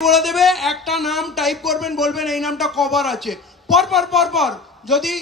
বলে দেবে একটা নাম টাইপ করবেন, বলবেন এই নামটা কবার আছে, পরপর পরপর যদি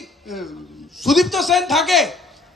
সুদীপ্ত সেন থাকে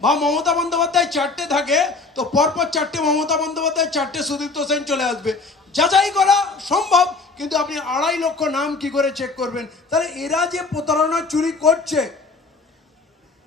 বা মমতা বন্দ্যোপাধ্যায় চারটে থাকে তো পরপর চারটে মমতা বন্দ্যোপাধ্যায়, চারটে সুদীপ্ত সেন চলে আসবে। যাচাই করা সম্ভব, কিন্তু আপনি 2.5 লক্ষ নাম কি করে চেক করবেন? তাহলে এরা যে প্রতারণা চুরি করছে,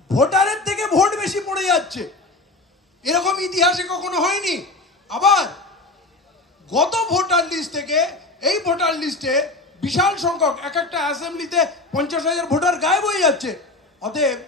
ভোটারের থেকে ভোট বেশি পড়ে যাচ্ছে, এরকম ইতিহাসে কখনো হয়নি। আবার গত ভোটার লিস্ট থেকে এই ভোটার লিস্টে বিশাল সংখ্যক, এক একটা অ্যাসেম্বলিতে 50,000 ভোটার গায়েব হয়ে যাচ্ছে। অতএব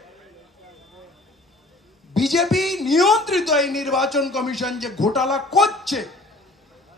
বিজেপি নিয়ন্ত্রিত এই নির্বাচন কমিশন যে ঘোটালা করছে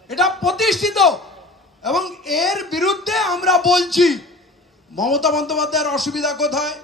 এটা প্রতিষ্ঠিত, এবং এর বিরুদ্ধে আমরা বলছি। মমতা বন্দ্যোপাধ্যায়ের অসুবিধা কোথায়?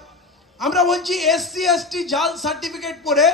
আমরা বলছি SC ST জাল সার্টিফিকেট করে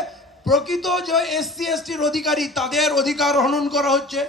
প্রকৃত যে SC STর অধিকারী তাদের অধিকার হনন করা হচ্ছে,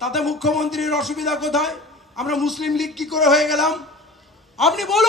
তাতে মুখ্যমন্ত্রীর অসুবিধা কোথায়? আমরা মুসলিম লীগ কি করে হয়ে গেলাম? আপনি বলুন।